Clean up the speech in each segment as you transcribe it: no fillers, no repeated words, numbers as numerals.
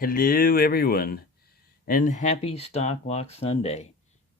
Hello, everyone, and happy Stock Lock Sunday.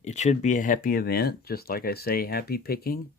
It should be a happy event, just like I say, happy picking.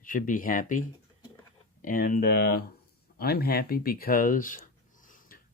It should be happy, and I'm happy because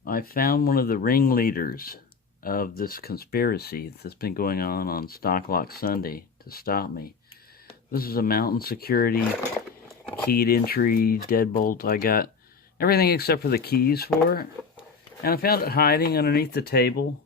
I found one of the ringleaders of this conspiracy that's been going on Stock Lock Sunday to stop me. This is a mountain security keyed entry deadbolt. I got everything except for the keys for it. And I found it hiding underneath the table.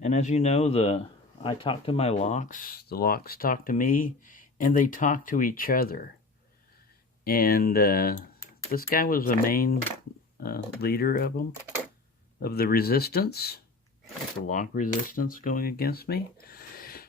And as you know, I talk to my locks, the locks talk to me, and they talk to each other. And this guy was a main leader of them, of the resistance, the lock resistance going against me.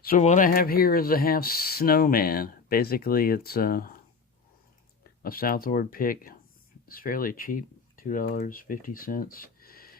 So what I have here is a half snowman. Basically, it's a southward pick. It's fairly cheap, $2.50.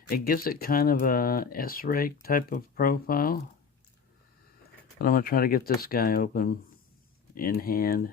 It gives it kind of a S-rake type of profile. But I'm going to try to get this guy open in hand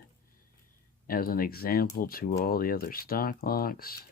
as an example to all the other stock locks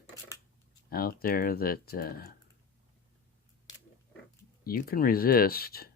out there that you can resist,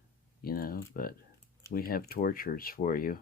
but we have tortures for you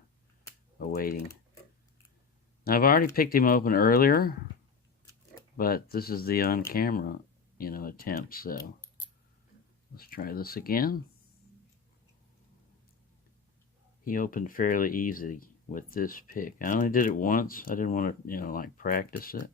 awaiting. Now, I've already picked him open earlier, but this is the on-camera attempt, so let's try this again. He opened fairly easy with this pick. I only did it once. I didn't want to, like practice it.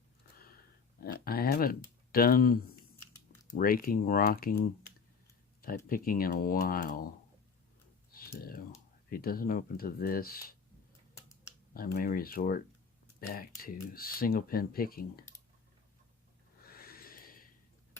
I haven't done raking, rocking type picking in a while. So if he doesn't open to this, I may resort back to single pin picking.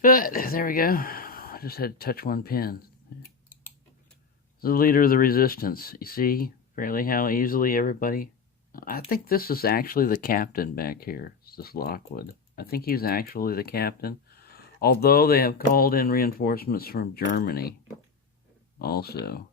But there we go. I just had to touch one pin. The leader of the resistance. You see fairly how easily everybody. I think this is actually the captain back here. It's this Lockwood. I think he's actually the captain. Although they have called in reinforcements from Germany also.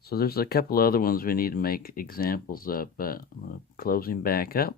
So there's a couple other ones we need to make examples of, but I'm going to close him back up.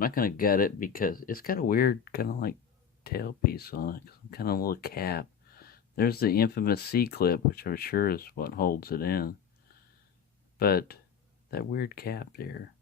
I'm not going to gut it because it's got a weird kind of like tailpiece on it, some kind of little cap. There's the infamous C-clip, which I'm sure is what holds it in. But that weird cap there,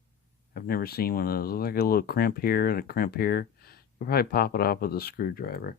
I've never seen one of those. Looks like a little crimp here and a crimp here. You could probably pop it off with a screwdriver.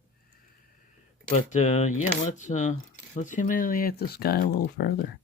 But yeah, let's humiliate this guy a little further.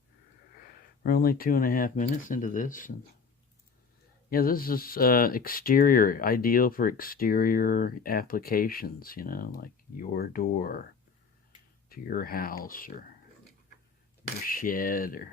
We're only 2.5 minutes into this. And yeah, this is exterior, ideal for exterior applications, like your door to your house or your shed or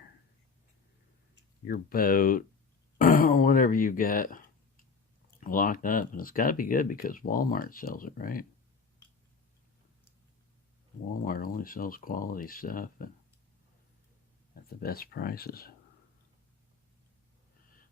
your boat or whatever you got locked up. And it's got to be good because Walmart sells it, right? Walmart only sells quality stuff and at the best prices.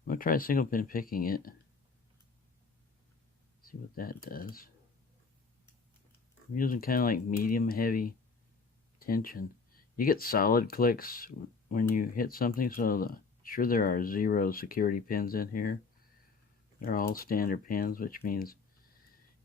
I'm going to try single pin picking it. See what that does. I'm using kind of like medium heavy tension. You get solid clicks when you hit something, so sure there are 0 security pins in here. They're all standard pins, which means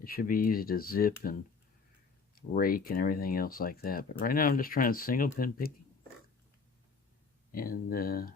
it should be easy to zip and rake and everything else like that. But right now I'm just trying single pin picking. And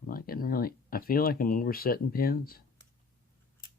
I'm not getting really, I feel like I'm oversetting pins.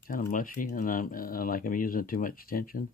Kind of mushy, and I'm using too much tension.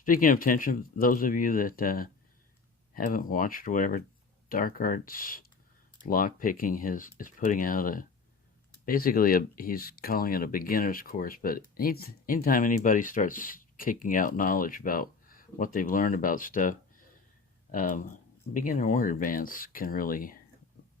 Speaking of tension, those of you that haven't watched or whatever, Dark Arts Lockpicking is putting out he's calling it a beginner's course, but anytime anybody starts kicking out knowledge about what they've learned about stuff, beginner or advanced can really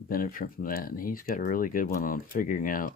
benefit from that. And he's got a really good one on figuring out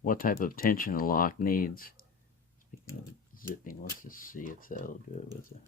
what type of tension a lock needs. Speaking of zipping, let's just see if that'll go with it.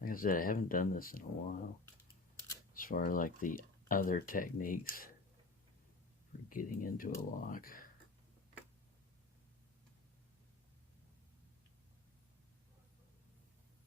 Like I said, I haven't done this in a while as far as like the other techniques for getting into a lock.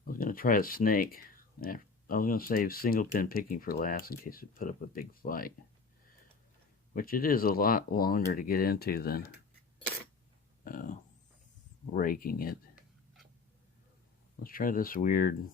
I was going to try a snake. I was going to save single pin picking for last in case we put up a big fight. which it is a lot longer to get into than raking it. Let's try this weird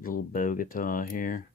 little Bogota here.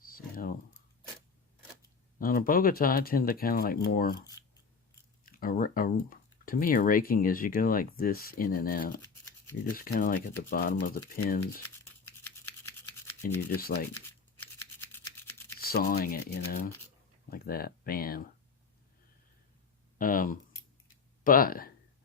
See how... On a Bogota, I tend to kind of like more... to me, a raking is you go like this in and out. You're just kind of like at the bottom of the pins, and you're just like sawing it, you know, like that. Bam.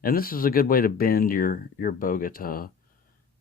And this is a good way to bend your Bogota.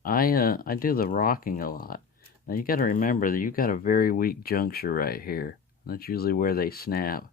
I do the rocking a lot. Now you got to remember that you've got a very weak juncture right here. That's usually where they snap,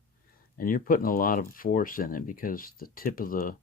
and you're putting a lot of force in it because the tip of the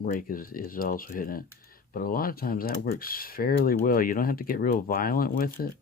rake is also hitting it. But a lot of times that works fairly well. You don't have to get real violent with it,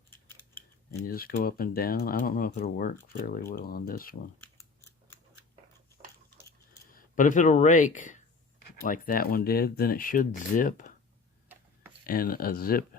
and you just go up and down. I don't know if it'll work fairly well on this one. But if it'll rake like that one did, then it should zip. And a zip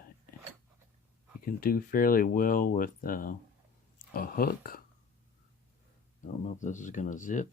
you can do fairly well with a hook. I don't know if this is going to zip,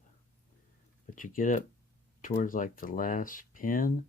but you get up towards like the last pin,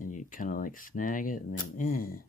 and you kind of like snag it, and then and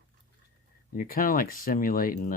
you're kind of like simulating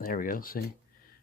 there we go, see?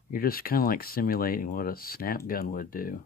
You're just kind of like simulating what a snap gun would do.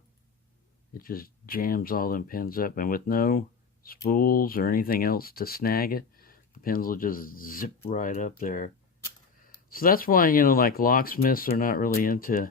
It just jams all them pins up, and with no spools or anything else to snag it, the pins will just zip right up there. So that's why, you know, like locksmiths are not really into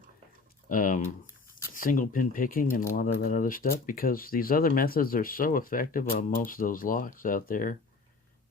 single pin picking and a lot of that other stuff, because these other methods are so effective on most of those locks out there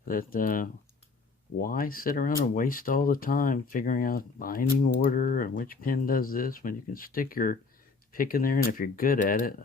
that why sit around and waste all the time figuring out binding order and which pin does this when you can stick your pick in there, and if you're good at it,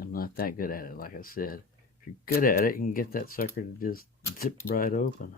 I'm not that good at it, like I said. If you're good at it, you can get that sucker to just zip right open.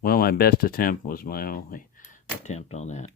Well, my best attempt was my only attempt on that.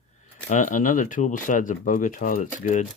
Another tool besides the Bogota that's good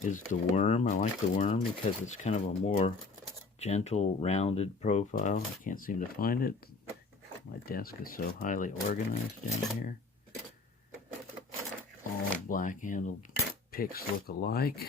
is the worm. I like the worm because it's kind of a more gentle, rounded profile. I can't seem to find it. My desk is so highly organized down here. All black-handled picks look alike.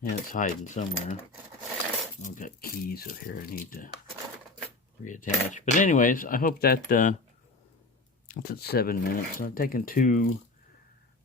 Yeah, it's hiding somewhere. I've got keys up here I need to reattach. But anyways, I hope that that's at 7 minutes. I've taken too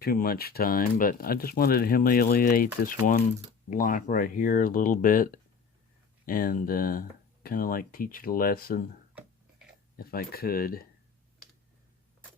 much time, but I just wanted to humiliate this one lock right here a little bit, and kind of like teach it a lesson if I could,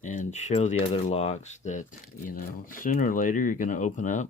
and show the other locks that, you know, sooner or later you're going to open up.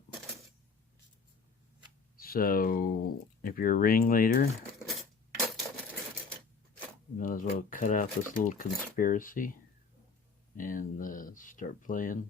So if you're a ringleader, you might as well cut out this little conspiracy and start playing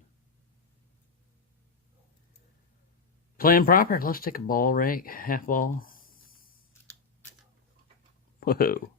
proper. Let's take a ball rake, half ball. Whoa.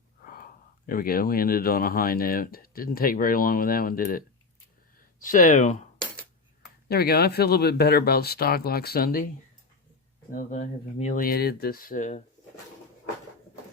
There we go. We ended on a high note. Didn't take very long with that one, did it? So, there we go. I feel a little bit better about Stock Lock Sunday, now that I have humiliated this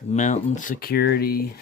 mountain security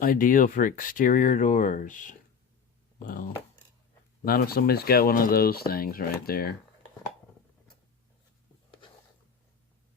ideal for exterior doors. Well, not if somebody's got one of those things right there.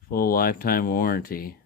Full lifetime warranty.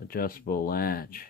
Adjustable latch.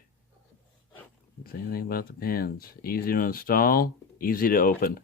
Don't say anything about the pins. Easy to install, easy to open.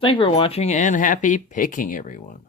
Thank you for watching, and happy picking, everyone.